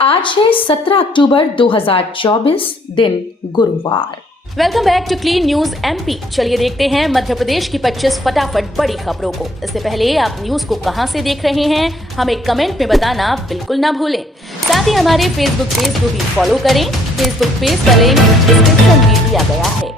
आज है 17 अक्टूबर 2024 दिन गुरुवार। Welcome back to clean news MP. चलिए देखते हैं मध्य प्रदेश की 25 फटाफट बड़ी खबरों को। इससे पहले आप न्यूज को कहां से देख रहे हैं हमें कमेंट में बताना बिल्कुल ना भूलें। साथ ही हमारे फेसबुक पेज को भी फॉलो करें। फेसबुक पेज का लिंक डिस्क्रिप्शन में दिया गया है।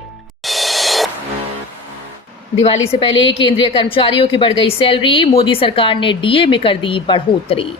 दिवाली से पहले केंद्रीय कर्मचारियों की बढ़ गई सैलरी। मोदी सरकार ने डीए में कर दी बढ़ोतरी।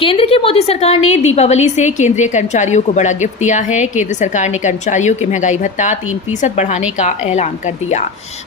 केंद्र की मोदी सरकार ने दीपावली से केंद्रीय कर्मचारियों को बड़ा गिफ्ट दिया है। केंद्र सरकार ने कर्मचारियों के महंगाई भत्ता 3% बढ़ाने का ऐलान कर दिया।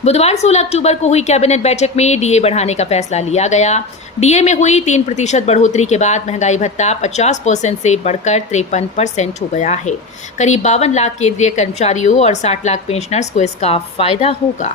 बुधवार 16 अक्टूबर को हुई कैबिनेट बैठक में डीए बढ़ाने का फैसला लिया गया। डीए में हुई 3% बढ़ोतरी के बाद महंगाई भत्ता 50% से बढ़कर 53% हो गया है। करीब 52 लाख केंद्रीय कर्मचारियों और 60 लाख पेंशनर्स को इसका फायदा होगा।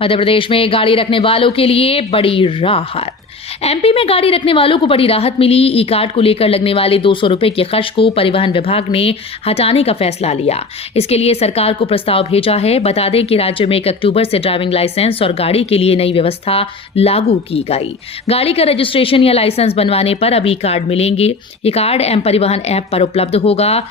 मध्य प्रदेश में गाड़ी रखने वालों के लिए बड़ी राहत। एमपी में गाड़ी रखने वालों को बड़ी राहत मिली। ई कार्ड को लेकर लगने वाले 200 रुपए के खर्च को परिवहन विभाग ने हटाने का फैसला लिया। इसके लिए सरकार को प्रस्ताव भेजा है। बता दें कि राज्य में 1 अक्टूबर से ड्राइविंग लाइसेंस और गाड़ी के लिए नई व्यवस्था लागू की गई। गाड़ी का रजिस्ट्रेशन या लाइसेंस बनवाने पर अब ई कार्ड मिलेंगे। ये कार्ड एम परिवहन ऐप पर उपलब्ध होगा।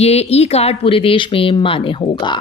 ये ई कार्ड पूरे देश में मान्य होगा।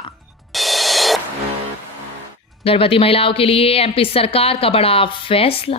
गर्भवती महिलाओं के लिए एमपी सरकार का बड़ा फैसला।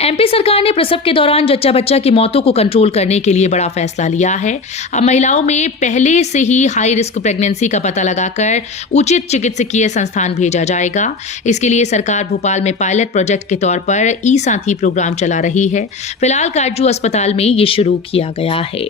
एमपी सरकार ने प्रसव के दौरान जच्चा बच्चा की मौतों को कंट्रोल करने के लिए बड़ा फैसला लिया है। अब महिलाओं में पहले से ही हाई रिस्क प्रेगनेंसी का पता लगाकर उचित चिकित्सकीय संस्थान भेजा जाएगा। इसके लिए सरकार भोपाल में पायलट प्रोजेक्ट के तौर पर ई साथी प्रोग्राम चला रही है। फिलहाल काटजू अस्पताल में ये शुरू किया गया है।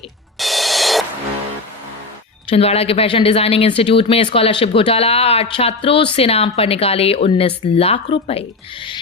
छिंदवाड़ा के फैशन डिजाइनिंग इंस्टीट्यूट में स्कॉलरशिप घोटाला। 8 छात्रों से नाम पर निकाले 19 लाख रुपए।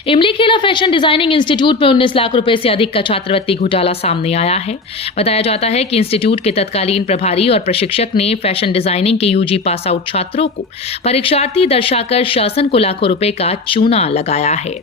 इमली खेला फैशन डिजाइनिंग इंस्टीट्यूट में 19 लाख रुपए से अधिक का छात्रवृत्ति घोटाला सामने आया है। बताया जाता है कि इंस्टीट्यूट के तत्कालीन प्रभारी और प्रशिक्षक ने फैशन डिजाइनिंग के यूजी पास आउट छात्रों को परीक्षार्थी दर्शाकर शासन को लाखों रुपए का चूना लगाया है।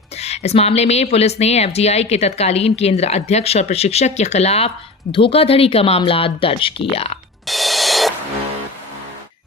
इस मामले में पुलिस ने एफडीआई के तत्कालीन केंद्र अध्यक्ष और प्रशिक्षक के खिलाफ धोखाधड़ी का मामला दर्ज किया।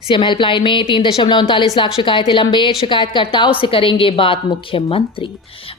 सीएम हेल्पलाइन में 3.39 लाख शिकायतें लंबित। शिकायतकर्ताओं से करेंगे बात मुख्यमंत्री।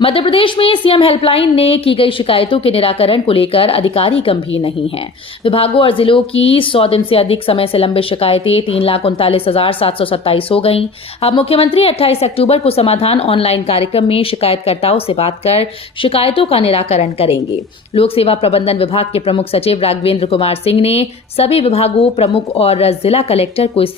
मध्य प्रदेश में सीएम हेल्पलाइन ने की गई शिकायतों के निराकरण को लेकर अधिकारी गंभीर नहीं हैं। विभागों और जिलों की 100 दिन से अधिक समय से लंबित शिकायतें 3,39,727 हो गईं। अब मुख्यमंत्री 28 अक्टूबर को समाधान ऑनलाइन कार्यक्रम में शिकायतकर्ताओं से बात कर शिकायतों का निराकरण करेंगे। लोक सेवा प्रबंधन विभाग के प्रमुख सचिव राघवेंद्र कुमार सिंह ने सभी विभागों प्रमुख और जिला कलेक्टर को इस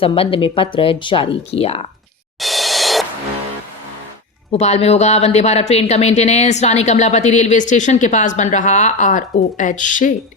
संबंध में पत्र जारी किया। भोपाल में होगा वंदे भारत ट्रेन का मेंटेनेंस। रानी कमलापति रेलवे स्टेशन के पास बन रहा आरओएच शेड।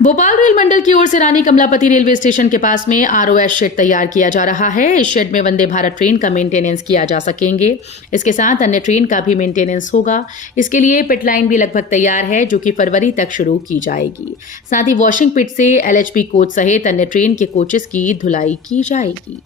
भोपाल रेल मंडल की ओर से रानी कमलापति रेलवे स्टेशन के पास में आरओएच शेड तैयार किया जा रहा है। इस शेड में वंदे भारत ट्रेन का मेंटेनेंस किया जा सकेंगे। इसके साथ अन्य ट्रेन का भी मेंटेनेंस होगा। इसके लिए पिट लाइन भी लगभग तैयार है, जो कि फरवरी तक शुरू की जाएगी। साथ ही वॉशिंग पिट से एलएचबी कोच सहित अन्य ट्रेन के कोचेस की धुलाई की जाएगी।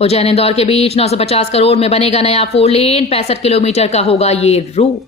उज्जैन इंदौर के बीच 950 करोड़ में बनेगा नया 4 लेन। 65 किलोमीटर का होगा ये रोड।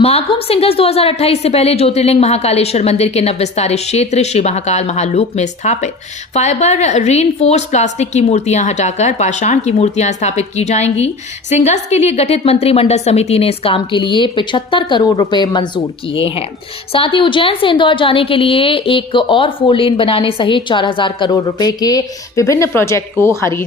महाकुंभ सिंगल्स 2028 से पहले ज्योतिर्लिंग महाकालेश्वर मंदिर के नवविस्तारित क्षेत्र श्री महाकाल महालोक में स्थापित फाइबर रीइंफोर्स प्लास्टिक की मूर्तियां हटाकर पाषाण की मूर्तियां स्थापित की जाएंगी। सिंगल्स के लिए गठित मंत्रिमंडल समिति ने इस काम के लिए 75 करोड़ रुपए मंजूर किए हैं। साथ ही उज्जैन से इंदौर जाने के लिए एक और 4 लेन बनाने सहित 4000 करोड़ रुपए के विभिन्न प्रोजेक्ट को हरी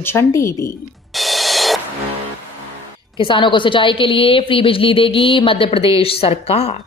झंडी दी। किसानों को सिंचाई के लिए फ्री बिजली देगी मध्य प्रदेश सरकार।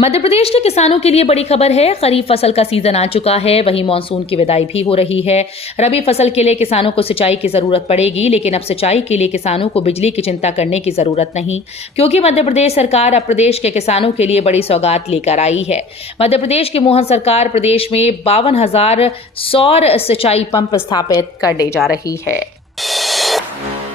मध्य प्रदेश के किसानों के लिए बड़ी खबर है। खरीफ फसल का सीजन आ चुका है, वहीं मानसून की विदाई भी हो रही है। रबी फसल के लिए किसानों को सिंचाई की जरूरत पड़ेगी, लेकिन अब सिंचाई के लिए किसानों को बिजली की चिंता करने की जरूरत नहीं, क्योंकि मध्य प्रदेश सरकार अब प्रदेश के किसानों के लिए बड़ी सौगात लेकर आई है। मध्य प्रदेश की मोहन सरकार प्रदेश में 52,000 सौर सिंचाई पंप स्थापित करने जा रही है।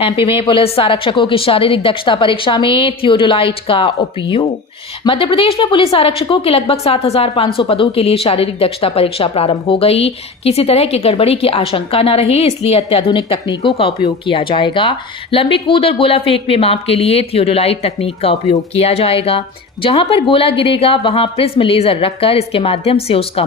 एमपी में पुलिस आरक्षकों की शारीरिक दक्षता परीक्षा में थियोडोलाइट का उपयोग। मध्य प्रदेश में पुलिस आरक्षकों के लगभग 7,500 पदों के लिए शारीरिक दक्षता परीक्षा प्रारंभ हो गई। किसी तरह की गड़बड़ी की आशंका न रहे, इसलिए अत्याधुनिक तकनीकों का उपयोग किया जाएगा। लंबी कूद और गोला फेंक में माप के लिए थियोडोलाइट तकनीक का उपयोग किया जाएगा। जहां पर गोला गिरेगा वहां प्रिज्म लेजर रखकर इसके माध्यम से उसका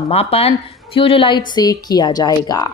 मापन थियोडोलाइट से किया जाएगा।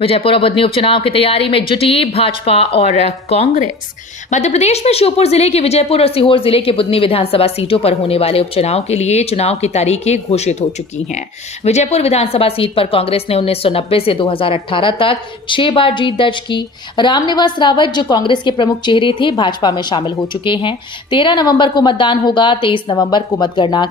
विजयपुर और बुधनी उपचुनाव की तैयारी में जुटी भाजपा और कांग्रेस। मध्य प्रदेश में श्योपुर जिले के विजयपुर और सीहोर जिले के बुधनी विधानसभा सीटों पर होने वाले उपचुनाव के लिए चुनाव की तारीखें घोषित हो चुकी हैं। विजयपुर विधानसभा सीट पर कांग्रेस ने 1990 से 2018 तक 6 बार जीत दर्ज की। रामनिवास रावत, जो कांग्रेस के प्रमुख चेहरे थे, भाजपा में शामिल हो चुके हैं। 13 नवंबर को मतदान होगा, 23 नवंबर को मतगणना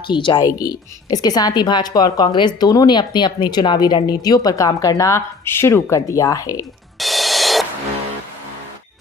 की जाएगी। इसके साथ ही भाजपा और कांग्रेस दोनों ने अपनी अपनी चुनावी रणनीतियों पर काम करना शुरू कर दिया है।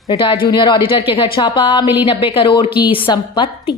रिटायर्ड जूनियर ऑडिटर के घर छापा, मिली 90 करोड़ की संपत्ति।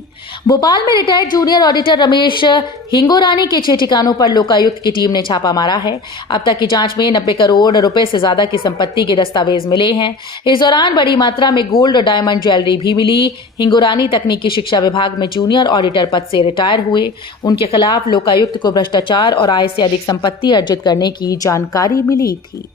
भोपाल में retired junior auditor Ramesh Hingorani के 6 ठिकानों पर लोकायुक्त की टीम ने छापा मारा है। अब तक की जांच में 90 करोड़ रुपए से ज्यादा की संपत्ति के दस्तावेज मिले हैं। इस दौरान बड़ी मात्रा में गोल्ड और डायमंड ज्वेलरी भी मिली। हिंगोरानी तकनीकी शिक्षा विभाग में जूनियर ऑडिटर पद से रिटायर हुए। उनके खिलाफ लोकायुक्त को भ्रष्टाचार और आय से अधिक संपत्ति अर्जित करने की जानकारी मिली थी।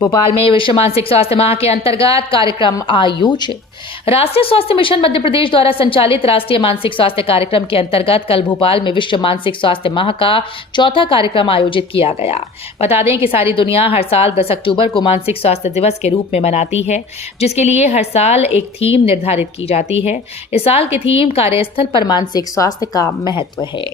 भोपाल में विश्व मानसिक स्वास्थ्य माह के अंतर्गत कार्यक्रम आयोजित। राष्ट्रीय स्वास्थ्य मिशन मध्य प्रदेश द्वारा संचालित राष्ट्रीय मानसिक स्वास्थ्य कार्यक्रम के अंतर्गत कल भोपाल में विश्व मानसिक स्वास्थ्य माह का चौथा कार्यक्रम आयोजित किया गया। बता दें कि सारी दुनिया हर साल 10 अक्टूबर को मानसिक स्वास्थ्य दिवस के रूप में मनाती है, जिसके लिए हर साल एक थीम निर्धारित की जाती है। इस साल की थीम कार्यस्थल पर मानसिक स्वास्थ्य का महत्व है।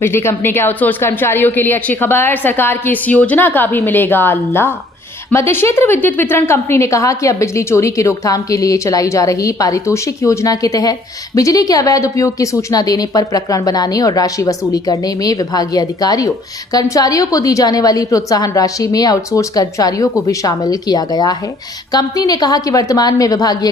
बिजली कंपनी के आउटसोर्स कर्मचारियों के लिए अच्छी खबर, सरकार की इस योजना का भी मिलेगा लाभ। मध्य क्षेत्र विद्युत वितरण कंपनी ने कहा कि अब बिजली चोरी की रोकथाम के लिए चलाई जा रही पारितोषिक योजना के तहत बिजली के अवैध उपयोग की सूचना देने पर प्रकरण बनाने और राशि वसूली करने में विभागीय अधिकारियों कर्मचारियों को दी जाने वाली प्रोत्साहन राशि में आउटसोर्स कर्मचारियों को भी शामिल किया गया है। कंपनी ने कहा कि वर्तमान में विभागीय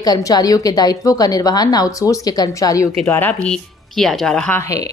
कर्मचारियों के दायित्वों का निर्वहन आउटसोर्स के कर्मचारियों के द्वारा भी किया जा रहा है।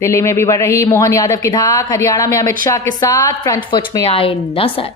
दिल्ली में भी बढ़ रही मोहन यादव की धाक, हरियाणा में अमित शाह के साथ फ्रंट फुट में आए नजर।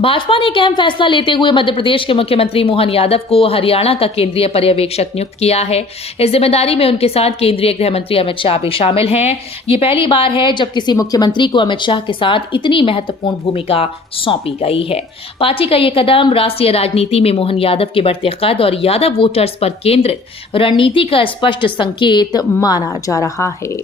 भाजपा ने एक अहम फैसला लेते हुए मध्य प्रदेश के मुख्यमंत्री मोहन यादव को हरियाणा का केंद्रीय पर्यवेक्षक नियुक्त किया है। इस जिम्मेदारी में उनके साथ केंद्रीय गृह मंत्री अमित शाह भी शामिल हैं। ये पहली बार है जब किसी मुख्यमंत्री को अमित शाह के साथ इतनी महत्वपूर्ण भूमिका सौंपी गई है। पार्टी का ये कदम राष्ट्रीय राजनीति में मोहन यादव के बढ़ते कद और यादव वोटर्स पर केंद्रित रणनीति का स्पष्ट संकेत माना जा रहा है।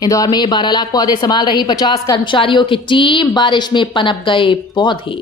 इंदौर में 12 लाख पौधे संभाल रही 50 कर्मचारियों की टीम, बारिश में पनप गए पौधे।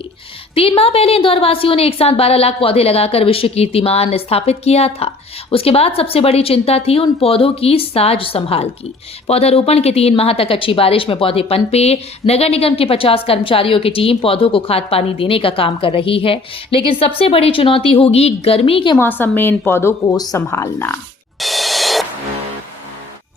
3 माह पहले इंदौर वासियों ने एक साथ 12 लाख पौधे लगाकर विश्व कीर्तिमान स्थापित किया था। उसके बाद सबसे बड़ी चिंता थी उन पौधों की साज संभाल की। पौधारोपण के 3 माह तक अच्छी बारिश में पौधे पनपे। नगर निगम के 50 कर्मचारियों की टीम पौधों को खाद पानी देने का काम कर रही है, लेकिन सबसे बड़ी चुनौती होगी गर्मी के मौसम में इन पौधों को संभालना।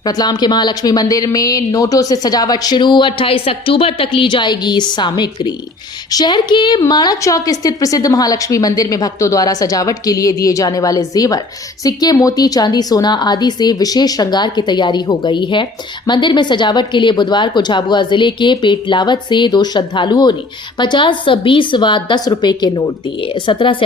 रतलाम के महालक्ष्मी मंदिर में नोटों से सजावट शुरू, 28 अक्टूबर तक ली जाएगी सामग्री। शहर के माणक चौक स्थित प्रसिद्ध महालक्ष्मी मंदिर में भक्तों द्वारा सजावट के लिए दिए जाने वाले जेवर, सिक्के, मोती, चांदी, सोना आदि से विशेष श्रृंगार की तैयारी हो गई है। मंदिर में सजावट के लिए बुधवार को झाबुआ जिले के पेटलावत से 2 श्रद्धालुओं ने 50, 20 व 10 रुपए के नोट दिए। 17 से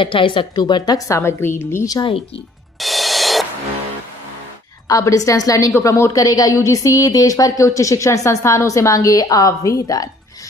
28 अक्टूबर तक सामग्री ली जाएगी। अब डिस्टेंस लर्निंग को प्रमोट करेगा यूजीसी, देश भर के उच्च शिक्षण संस्थानों से मांगे आवेदन।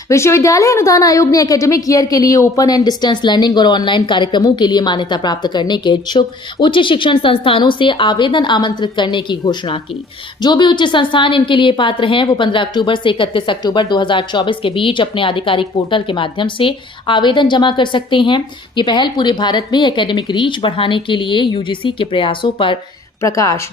विश्वविद्यालय अनुदान आयोग ने एकेडमिक ईयर के लिए ओपन एंड डिस्टेंस लर्निंग और ऑनलाइन कार्यक्रमों के लिए मान्यता प्राप्त करने के इच्छुक उच्च शिक्षण संस्थानों से आवेदन आमंत्रित करने की घोषणा की। जो भी उच्च संस्थान इनके लिए पात्र हैं वो 15 अक्टूबर से 31 अक्टूबर 2024 के बीच अपने आधिकारिक पोर्टल के माध्यम से आवेदन जमा कर सकते हैं। ये पहल पूरे भारत में एकेडमिक रीच बढ़ाने के लिए यूजीसी के प्रयासों पर प्रकाश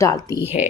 डालती है।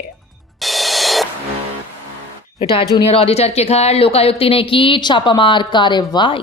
रिटायर्ड जूनियर ऑडिटर के घर लोकायुक्ति ने की छापामार कार्रवाई।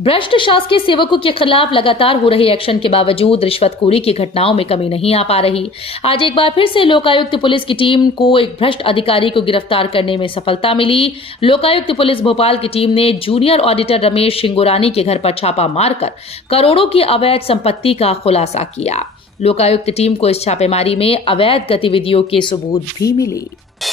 भ्रष्ट शासकीय सेवकों के खिलाफ लगातार हो रहे एक्शन के बावजूद रिश्वतखोरी की घटनाओं में कमी नहीं आ पा रही। आज एक बार फिर से लोकायुक्त पुलिस की टीम को एक भ्रष्ट अधिकारी को गिरफ्तार करने में सफलता मिली। लोकायुक्त पुलिस भोपाल की टीम ने जूनियर ऑडिटर रमेश हिंगोरानी के घर पर छापा मारकर करोड़ों की अवैध संपत्ति का खुलासा किया। लोकायुक्त टीम को इस छापेमारी में अवैध गतिविधियों के सबूत भी मिले।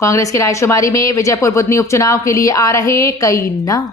कांग्रेस की रायशुमारी में विजयपुर बुधनी उपचुनाव के लिए आ रहे कई नाम।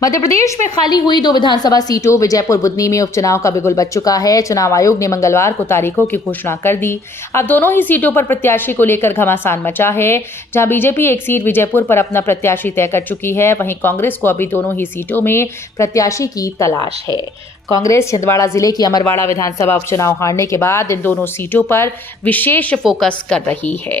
मध्य प्रदेश में खाली हुई 2 विधानसभा सीटों विजयपुर बुदनी में उपचुनाव का बिगुल बज चुका है। चुनाव आयोग ने मंगलवार को तारीखों की घोषणा कर दी। अब दोनों ही सीटों पर प्रत्याशी को लेकर घमासान मचा है। जहां बीजेपी एक सीट विजयपुर पर अपना प्रत्याशी तय कर चुकी है, वहीं कांग्रेस को अभी दोनों ही सीटों में प्रत्याशी की तलाश है। कांग्रेस छिंदवाड़ा जिले की अमरवाड़ा विधानसभा उपचुनाव हारने के बाद इन दोनों सीटों पर विशेष फोकस कर रही है।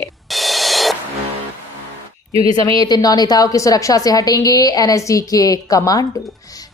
योगी समेत इन 9 नेताओं की सुरक्षा से हटेंगे एनएसजी के कमांडो।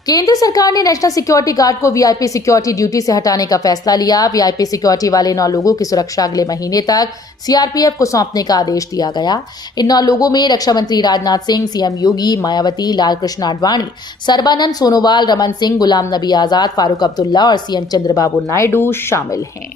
केंद्र सरकार ने नेशनल सिक्योरिटी गार्ड को वीआईपी सिक्योरिटी ड्यूटी से हटाने का फैसला लिया। वीआईपी सिक्योरिटी वाले 9 लोगों की सुरक्षा अगले महीने तक सीआरपीएफ को सौंपने का आदेश दिया गया। इन 9 लोगों में रक्षा मंत्री राजनाथ सिंह, सीएम योगी, मायावती, लालकृष्ण आडवाणी, सर्बानंद सोनोवाल, रमन सिंह, गुलाम नबी आजाद, फारूक अब्दुल्ला और सीएम चंद्रबाबू नायडू शामिल हैं।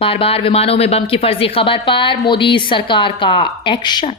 बार बार विमानों में बम की फर्जी खबर पर मोदी सरकार का एक्शन।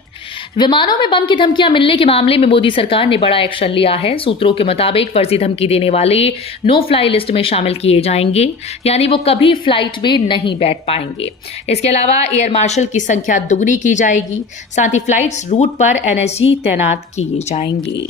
विमानों में बम की धमकियां मिलने के मामले में मोदी सरकार ने बड़ा एक्शन लिया है। सूत्रों के मुताबिक फर्जी धमकी देने वाले नो फ्लाई लिस्ट में शामिल किए जाएंगे, यानी वो कभी फ्लाइट में नहीं बैठ पाएंगे। इसके अलावा एयर मार्शल की संख्या दुगनी की जाएगी। साथ ही फ्लाइट्स रूट पर एनएसजी तैनात किए जाएंगे।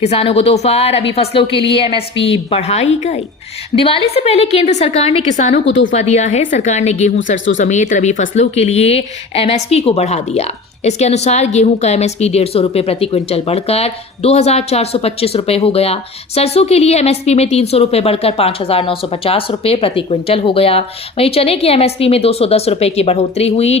किसानों को तोहफा, रबी फसलों के लिए एमएसपी बढ़ाई गई। दिवाली से पहले केंद्र सरकार ने किसानों को तोहफा दिया है। सरकार ने गेहूं, सरसों समेत रबी फसलों के लिए एमएसपी को बढ़ा दिया। इसके अनुसार गेहूं का एमएसपी 150 रुपए प्रति क्विंटल बढ़कर 2425 रुपए हो गया। सरसों के लिए एमएसपी में 300 रुपए बढ़कर 5950 रुपए प्रति क्विंटल हो गया। वहीं चने की एमएसपी में 210 रुपए की बढ़ोतरी हुई,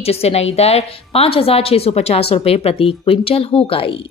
जिससे नई दर 5650 रुपए प्रति क्विंटल हो गई।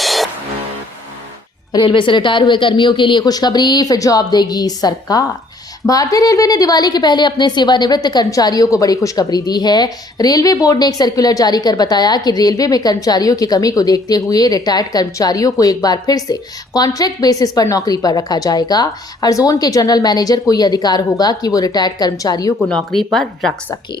रेलवे से रिटायर हुए कर्मियों के लिए खुशखबरी, फिर जॉब देगी सरकार। भारतीय रेलवे ने दिवाली के पहले अपने सेवानिवृत्त कर्मचारियों को बड़ी खुशखबरी दी है। रेलवे बोर्ड ने एक सर्कुलर जारी कर बताया कि रेलवे में कर्मचारियों की कमी को देखते हुए रिटायर्ड कर्मचारियों को एक बार फिर से कॉन्ट्रैक्ट बेसिस पर नौकरी पर रखा जाएगा। हर जोन के जनरल मैनेजर को यह अधिकार होगा कि वो रिटायर्ड कर्मचारियों को नौकरी पर रख सके।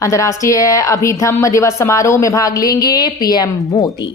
अंतर्राष्ट्रीय अभिधम्म दिवस समारोह में भाग लेंगे पीएम मोदी।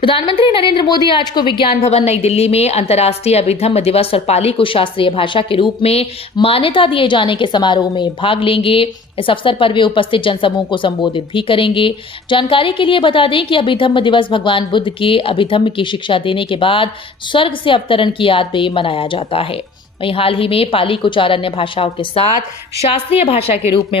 प्रधानमंत्री नरेंद्र मोदी आज को विज्ञान भवन नई दिल्ली में अंतर्राष्ट्रीय अभिधम्म दिवस और पाली को शास्त्रीय भाषा के रूप में मान्यता दिए जाने के समारोह में भाग लेंगे। इस अवसर पर वे उपस्थित जनसमूह को संबोधित भी करेंगे। जानकारी के लिए बता दें कि अभिधम्म दिवस भगवान बुद्ध के अभिधम्म की शिक्षा देने के बाद स्वर्ग से अवतरण की याद में मनाया जाता है। वहीं हाल ही में पाली को 4 अन्य भाषाओं के साथ शास्त्रीय भाषा के रूप में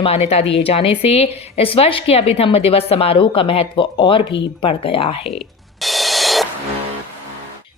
मान्यता दिए जाने से इस वर्ष के अभिधम्म दिवस समारोह का महत्व और भी बढ़ गया है।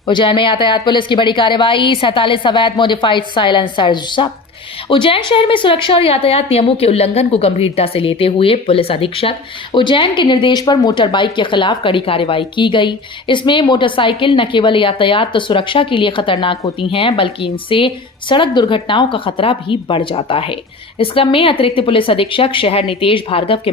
उज्जैन में यातायात पुलिस की बड़ी कार्रवाई, 47 अवैध मॉडिफाइड साइलेंसर जब्त। उज्जैन शहर में सुरक्षा और यातायात नियमों के उल्लंघन को गंभीरता से लेते हुए पुलिस अधीक्षक उज्जैन के निर्देश पर मोटर बाइक के खिलाफ कड़ी कार्रवाई की गई। इसमें मोटरसाइकिल न केवल यातायात सुरक्षा के लिए खतरनाक होती हैं, बल्कि इनसे सड़क दुर्घटनाओं का खतरा भी बढ़ जाता है। इस क्रम में अतिरिक्त पुलिस अधीक्षक शहर नितेश भार्गव के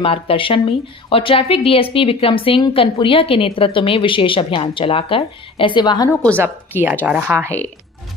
मार्गदर्शन में और ट्रैफिक डीएसपी विक्रम सिंह कनपुरिया के नेतृत्व में विशेष अभियान चलाकर ऐसे वाहनों को जब्त किया जा रहा है।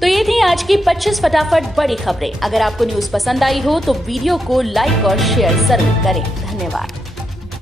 तो ये थी आज की 25 फटाफट बड़ी खबरें। अगर आपको न्यूज पसंद आई हो तो वीडियो को लाइक और शेयर जरूर करें। धन्यवाद।